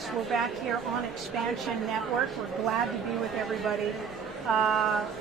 Yes, we're back here on Expansion Network. We're glad to be with everybody.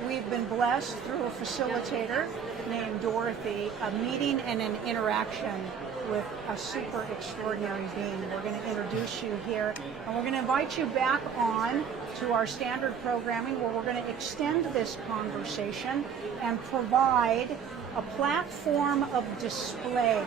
We've been blessed through a facilitator named Dorothy, a meeting and an interaction with a super extraordinary being. We're going to introduce you here, and we're going to invite you back on to our standard programming where we're going to extend this conversation and provide a platform of display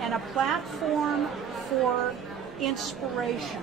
and a platform for inspiration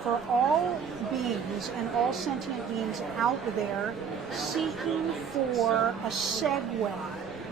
for all beings and all sentient beings out there seeking for a segue,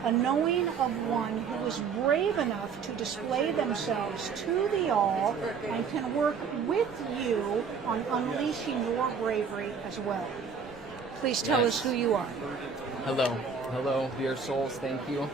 a knowing of one who is brave enough to display themselves to the all and can work with you on unleashing your bravery as well. Please tell us who you are. Hello, dear souls, thank you.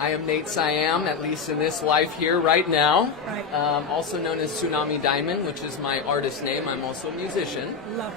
I am Nate Siam, at least in this life here right now. Right. Also known as Tsunami Diamond, which is my artist name. I'm also a musician. Love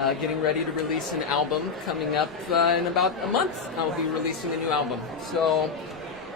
it. Getting ready to release an album coming up in about a month. I'll be releasing a new album. So,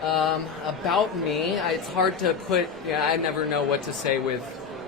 about me, it's hard to put, I never know what to say with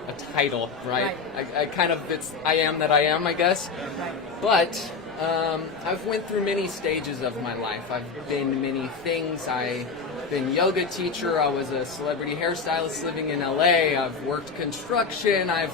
a title, right? I am that I am, I guess. Right. But I've went through many stages of my life. I've been many things. I've been yoga teacher. I was a celebrity hairstylist living in LA. I've worked construction. I've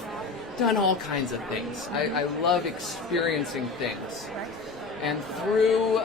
done all kinds of things. I love experiencing things. And through,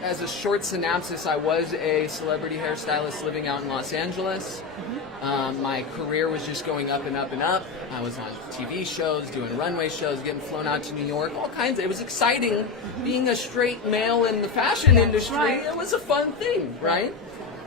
as a short synopsis, I was a celebrity hairstylist living out in Los Angeles. My career was just going up and up and up. I was on TV shows, doing runway shows, getting flown out to New York, all kinds. It was exciting being a straight male in the fashion industry. Right. It was a fun thing, right?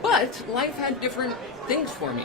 But life had different things for me.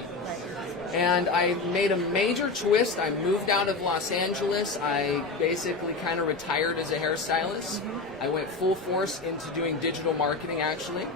And I made a major twist. I moved out of Los Angeles. I basically kind of retired as a hairstylist. I went full force into doing digital marketing, actually.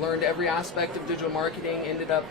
Learned every aspect of digital marketing, ended up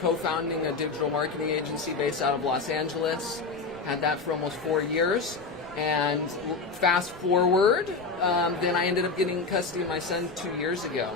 co-founding a digital marketing agency based out of Los Angeles. Had that for almost 4 years. And fast forward, then I ended up getting custody of my son 2 years ago.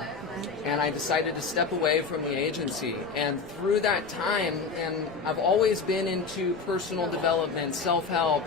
And I decided to step away from the agency. And through that time, and I've always been into personal development, self-help.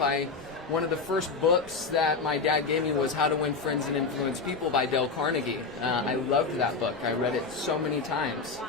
One of the first books that my dad gave me was How to Win Friends and Influence People by Dale Carnegie. I loved that book. I read it so many times.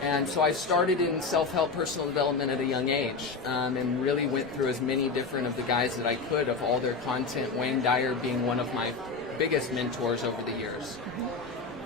And so I started in self-help personal development at a young age, and really went through as many different of the guys that I could of all their content, Wayne Dyer being one of my biggest mentors over the years.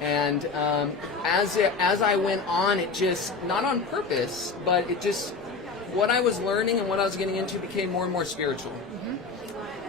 And as I went on, it just, not on purpose, but it just, what I was learning and what I was getting into became more and more spiritual.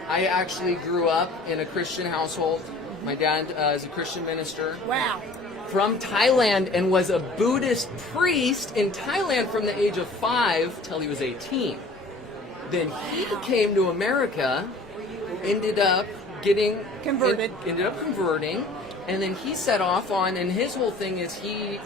I actually grew up in a Christian household. My dad is a Christian minister. Wow. From Thailand, and was a Buddhist priest in Thailand from the age of 5 till he was 18. Then he came to America, ended up getting Converted. Ended up converting, and then he set off on, and his whole thing is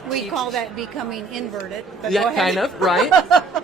We call that becoming inverted. But go yeah, ahead. kind of, right?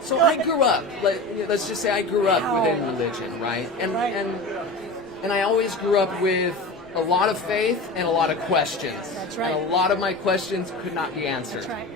So I grew up, let's just say I grew up within religion, right? And I always grew up with a lot of faith and a lot of questions. That's right. And a lot of my questions could not be answered. That's right.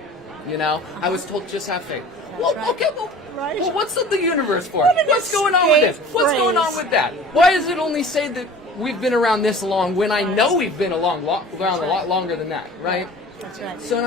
You know, I was told just have faith. Right. Well, what's the universe for? What an What's going on with this? escape What's going on phrase. with that? Why does it only say that we've been around this long when I know we've been around a lot longer than that, right? That's right. So and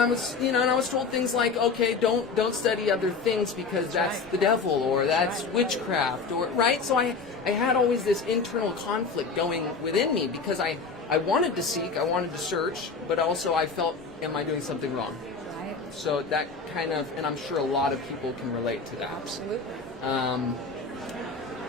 I was told things like, okay, don't study other things because that's the devil, or that's witchcraft, or right. So I had always this internal conflict going within me because I wanted to seek, I wanted to search, but also I felt, am I doing something wrong? Right. So that kind of, and I'm sure a lot of people can relate to that. Absolutely.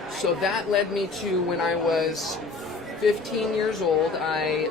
So that led me to when I was 15 years old, I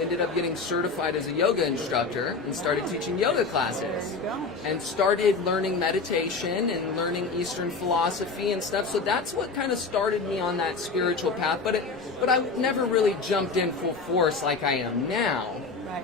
ended up getting certified as a yoga instructor and started teaching yoga classes. There you go. And started learning meditation and learning Eastern philosophy and stuff. So that's what kind of started me on that spiritual path. But I never really jumped in full force like I am now. Right.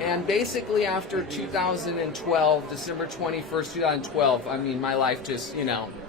And basically after 2012, December 21st, 2012, I mean, my life just,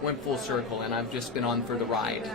went full circle, and I've just been on for the ride.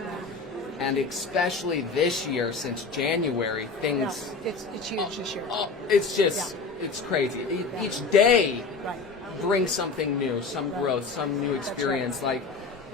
And especially this year, since January, things... Yeah, it's huge this year. It's just, it's crazy. Each day Right. brings something new, some growth, some new experience. right.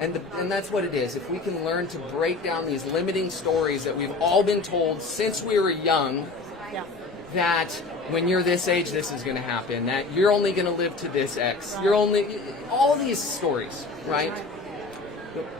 And that's what it is. If we can learn to break down these limiting stories that we've all been told since we were young, Yeah. that when you're this age, this is going to happen, that you're only going to live to this X. You're only, all these stories, right?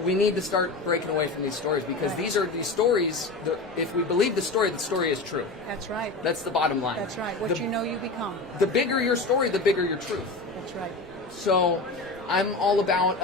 We need to start breaking away from these stories, because these stories, if we believe the story is true. That's right. That's the bottom line. That's right. What you know, you become. The bigger your story, the bigger your truth. That's right. So I'm all about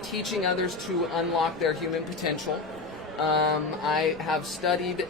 teaching others to unlock their human potential. I have studied,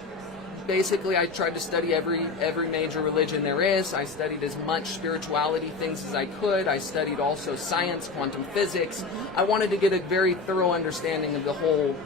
basically I tried to study every major religion there is. I studied as much spirituality things as I could. I studied also science, quantum physics. I wanted to get a very thorough understanding of the whole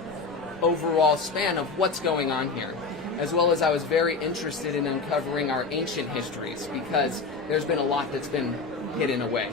overall span of what's going on here, as well as I was very interested in uncovering our ancient histories, because there's been a lot that's been hidden away.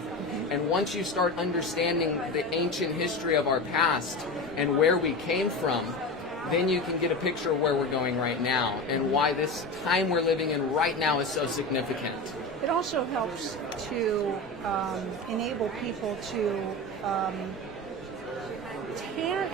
And once you start understanding the ancient history of our past and where we came from, then you can get a picture of where we're going right now and why this time we're living in right now is so significant. It also helps to enable people to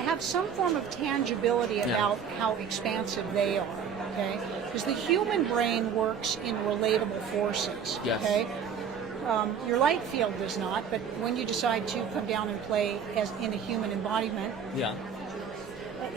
have some form of tangibility about how expansive they are, okay? Because the human brain works in relatable forces, okay? Your light field does not, but when you decide to come down and play as in a human embodiment,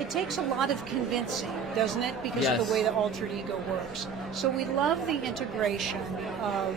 it takes a lot of convincing, doesn't it? Because of the way the altered ego works. So we love the integration of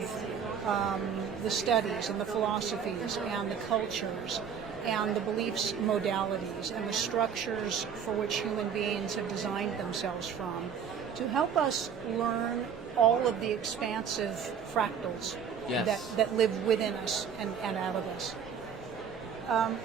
the studies and the philosophies and the cultures and the beliefs modalities and the structures for which human beings have designed themselves from to help us learn all of the expansive fractals that live within us and out of us.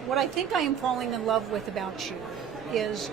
What I think I am falling in love with about you is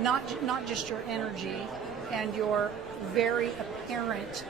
not just your energy and your very apparent,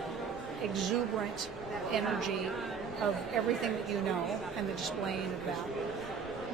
exuberant energy of everything that you know and the displaying of that,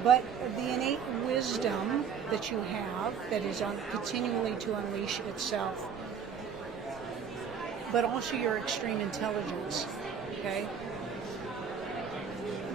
but the innate wisdom that you have that is continually to unleash itself, but also your extreme intelligence, okay?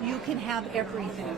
You can have everything.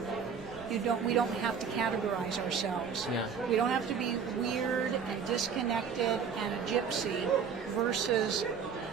We don't have to categorize ourselves. We don't have to be weird and disconnected and a gypsy versus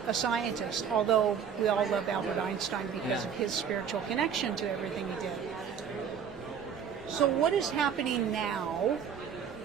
a scientist, although we all love Albert Einstein because of his spiritual connection to everything he did. So what is happening now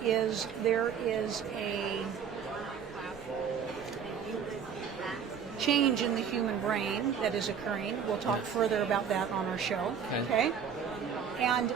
is there is a change in the human brain that is occurring. We'll talk further about that on our show. Okay? And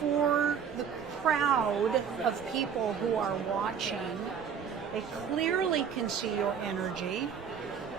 for the crowd of people who are watching, they clearly can see your energy.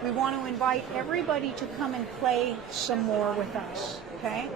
We want to invite everybody to come and play some more with us. Okay?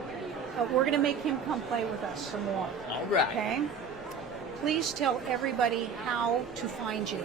We're going to make him come play with us some more. All right. Okay? Please tell everybody how to find you.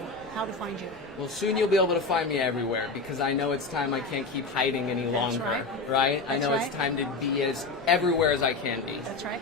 Well, soon you'll be able to find me everywhere, because I know it's time. I can't keep hiding any longer, right? I know it's time to be as everywhere as I can be. That's right.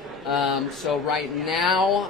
So right now,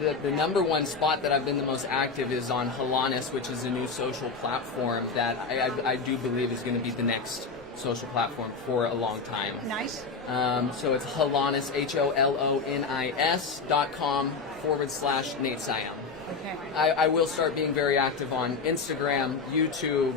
the number one spot that I've been the most active is on Holonis, which is a new social platform that I do believe is going to be the next social platform for a long time. Nice. So it's Holonis, HOLONIS.com/Nate Siam. Okay. I will start being very active on Instagram, YouTube,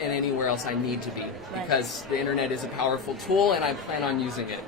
and anywhere else I need to be, because the internet is a powerful tool and I plan on using it.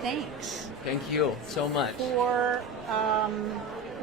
Thanks. Thank you so much for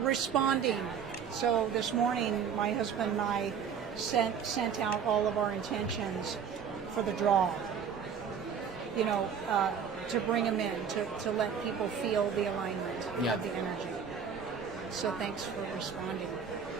responding. So this morning, my husband and I sent out all of our intentions for the draw. You know, to bring them in, to let people feel the alignment of the energy. So thanks for responding.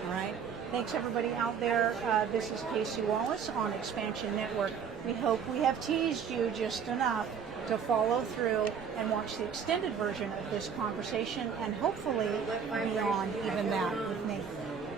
All right. Thanks everybody out there. This is Casey Wallace on Expansion Network. We hope we have teased you just enough to follow through and watch the extended version of this conversation, and hopefully beyond even that with Nate.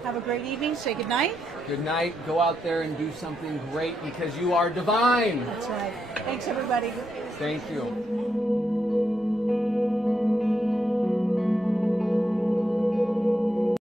Have a great evening. Say good night. Good night. Go out there and do something great, because you are divine. That's right. Thanks everybody. Thank you.